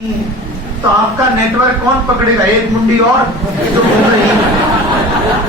तो आपका नेटवर्क कौन पकड़ेगा? एक मुंडी और तो घूम रही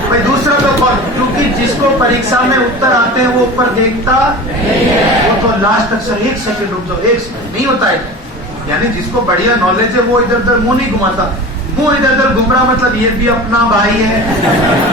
भाई, दूसरा तो कौन? क्योंकि जिसको परीक्षा में उत्तर आते हैं वो ऊपर देखता वो तो लास्ट तक सर 1 सेकंड रुक जाओ, 1 सेकंड नहीं होता है। यानी जिसको बढ़िया नॉलेज है वो इधर उधर मुंह नहीं घुमाता। मुंह इधर उधर घूम रहा मतलब ये भी अपना भाई है।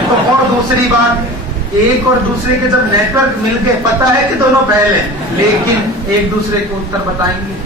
तो और दूसरी बात, एक और दूसरे के जब नेटवर्क मिल गए, पता है कि दोनों बैल हैं, लेकिन एक दूसरे को उत्तर बताएंगे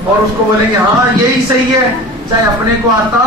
और उसको बोलेंगे हाँ यही सही है, चाहे अपने को आता।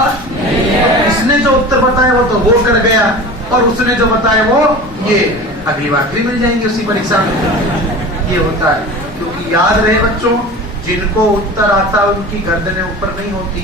इसने जो उत्तर बताया वो तो वो कर गया और उसने जो बताया वो ये, अगली बार फिर मिल जाएंगे उसी परीक्षा में। ये होता है। क्योंकि याद रहे बच्चों, जिनको उत्तर आता है उनकी गर्दनें ऊपर नहीं होती।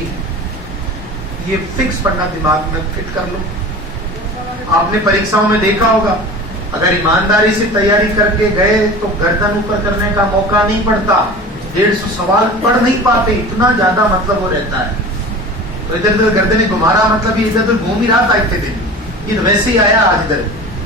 ये फिक्स पढ़ना दिमाग में फिट कर लो। आपने परीक्षाओं में देखा होगा, अगर ईमानदारी से तैयारी करके गए तो गर्दन ऊपर करने का मौका नहीं पड़ता। 150 सवाल पढ़ नहीं पाते, इतना ज्यादा मतलब वो रहता है। तो इधर उधर गर्दनें घुमा रहा मतलब ये इधर उधर घूम ही रहा था इतने दिन, ये तो वैसे ही आया आज इधर।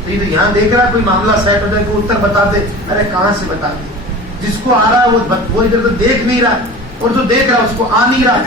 तो ये तो यहाँ देख रहा कोई मामला सेट हो जाए, को उत्तर बता दे, अरे कहाँ से बता दे। जिसको आ रहा है वो इधर उधर देख नहीं रहा, और जो देख रहा है उसको आ नहीं रहा।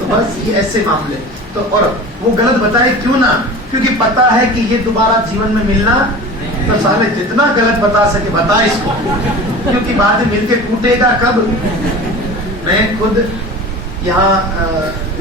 तो बस ये ऐसे मामले। तो और वो गलत बताए क्यों ना, क्योंकि पता है कि ये दोबारा जीवन में मिलना, तो साले जितना गलत बता सके बता इसको, क्योंकि बाद में मिलके कूटेगा कब। मैं खुद यहाँ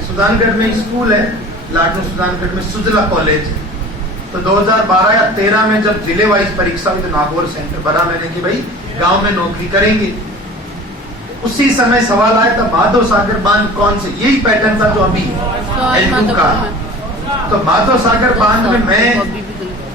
सुजानगढ़ में स्कूल है, लाडनू सुजानगढ़ में सुजला कॉलेज। तो 2012 या 13 में जब जिले वाइज परीक्षा हुई तो नागौर सेंटर बना मैंने कि भाई गांव में नौकरी करेंगे। उसी समय सवाल आया था माधव सागर बांध कौन से, यही पैटर्न था जो अभी L2 का। तो माधव सागर बांध में मैं,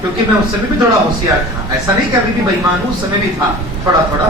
क्योंकि मैं उस समय भी थोड़ा होशियार था, ऐसा नहीं कि अभी भी बेईमान हूं, उस समय भी था थोड़ा थोड़ा।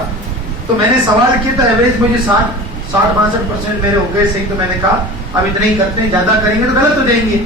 तो मैंने सवाल किया था, एवरेज मुझे 60-62% मेरे हो गए सही। तो मैंने कहा अब इतने ही करते हैं, ज्यादा करेंगे तो गलत हो जाएंगे।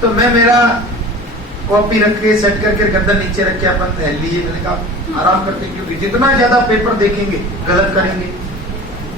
तो मैं मेरा कॉपी रख के सेट करके गर्दन नीचे रख के अपन टहल लिए। मैंने कहा आराम करते, क्योंकि जितना ज्यादा पेपर देखेंगे गलत करेंगे।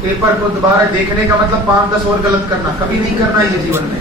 पेपर को दोबारा देखने का मतलब 5-10 और गलत करना कभी नहीं करना ये जीवन में।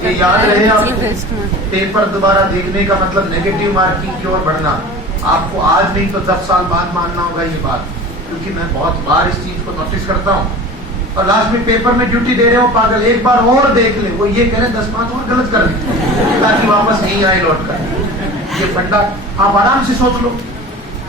ये याद रहे आप, पेपर दोबारा देखने का मतलब नेगेटिव मार्किंग की ओर बढ़ना। आपको आज नहीं तो 10 साल बाद मानना होगा ये बात, क्योंकि मैं बहुत बार इस चीज को नोटिस करता हूँ। और लास्ट में पेपर में ड्यूटी दे रहे हो पागल, एक बार और देख ले, वो ये कह रहे 10-5 और गलत कर दे ताकि वापस नहीं आए लौट कर। ये फंडा आप आराम से सोच लो।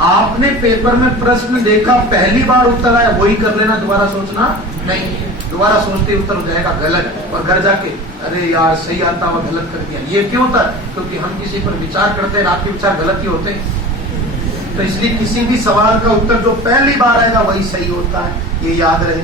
आपने पेपर में प्रश्न देखा, पहली बार उत्तर आया वही कर लेना, दोबारा सोचना नहीं। दोबारा सोचते उत्तर हो जाएगा गलत, और घर जाके अरे यार सही आता हुआ गलत कर दिया। ये क्यों होता? क्योंकि हम किसी पर विचार करते हैं, आपके विचार गलत ही होते हैं। तो इसलिए किसी भी सवाल का उत्तर जो पहली बार आएगा वही सही होता है, ये याद रहे।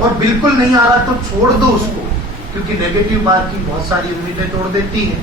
और बिल्कुल नहीं आ रहा तो छोड़ दो उसको, क्योंकि नेगेटिव मार्किंग बहुत सारी उम्मीदें तोड़ देती है।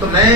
तो मैं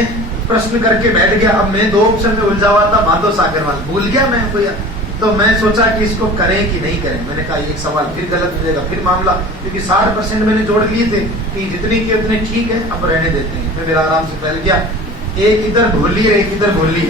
प्रश्न करके बैठ गया। अब मैं 2 ऑप्शन में उलझा हुआ था, माधव सागर वाला भूल गया मैं कोई। तो मैं सोचा कि इसको करें कि नहीं करें। मैंने कहा एक सवाल फिर गलत हो जाएगा, फिर मामला, क्योंकि 60% मैंने जोड़ लिए थे कि जितने किए उतने ठीक है, अब रहने देते हैं। फिर मेरा आराम से फैल गया, एक इधर भोली है एक इधर भोली।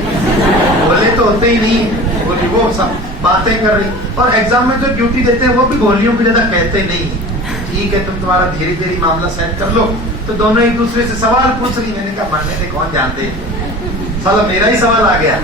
भोले तो होते ही नहीं, भोली वो सब बातें कर रही। और एग्जाम में जो ड्यूटी देते हैं वो भी भोलियों को ज्यादा कहते नहीं। ठीक है तुम तुम्हारा धीरे धीरे मामला सेट कर लो। तो दोनों एक दूसरे से सवाल पूछ रही। मैंने कहा मरने से कौन जानते, साला मेरा ही सवाल आ गया।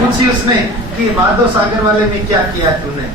पूछी उसने कि माधव सागर वाले में क्या किया तूने।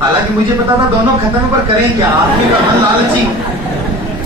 हालांकि मुझे पता था दोनों खत्म पर करें क्या, आदमी का मन लालची।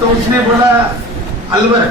तो उसने बोला अलवर।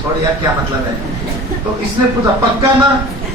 छोड़ यार क्या मतलब है। तो इसने पूछा पक्का ना,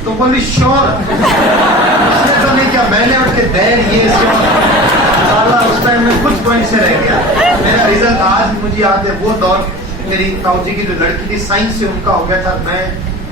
तो बोली श्योर। उसने तो नहीं किया, मैंने उठ के दैर ये साला उस टाइम में कुछ पॉइंट से रह गया। मेरा रिजल्ट आज मुझे याद है, वो दौर मेरी ताऊ जी की जो लड़की थी साइंस से उनका हो गया था, मैं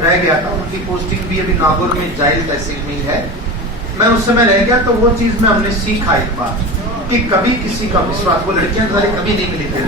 रह गया था। उनकी पोस्टिंग भी अभी नागौर में जाइल तहसील में है। मैं उस समय रह गया। तो वो चीज में हमने सीखा एक बात कि कभी किसी का विश्वास, वो लड़कियां सारी कभी नहीं मिली थी।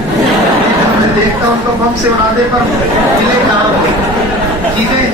मैं देखता हूँ तो बम से बना दे पर मिले कहाँ चीजें।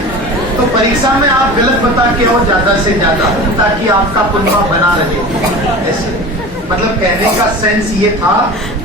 तो परीक्षा में आप गलत बता के और ज्यादा से ज्यादा, ताकि आपका पुनवा बना रहे। ऐसे मतलब कहने का सेंस ये था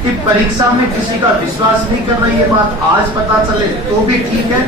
कि परीक्षा में किसी का विश्वास नहीं करना। ये बात आज पता चले तो भी ठीक है,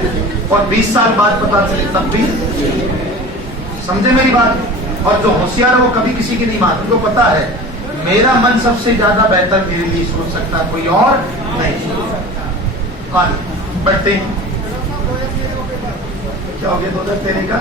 और 20 साल बाद पता चले तब भी। समझे मेरी बात। और जो होशियार है वो कभी किसी की नहीं मानता, उनको पता है मेरा मन सबसे ज्यादा बेहतर मेरे लिए सोच सकता, कोई और नहीं सोच सकता। बढ़ते क्या हो गया 2013 का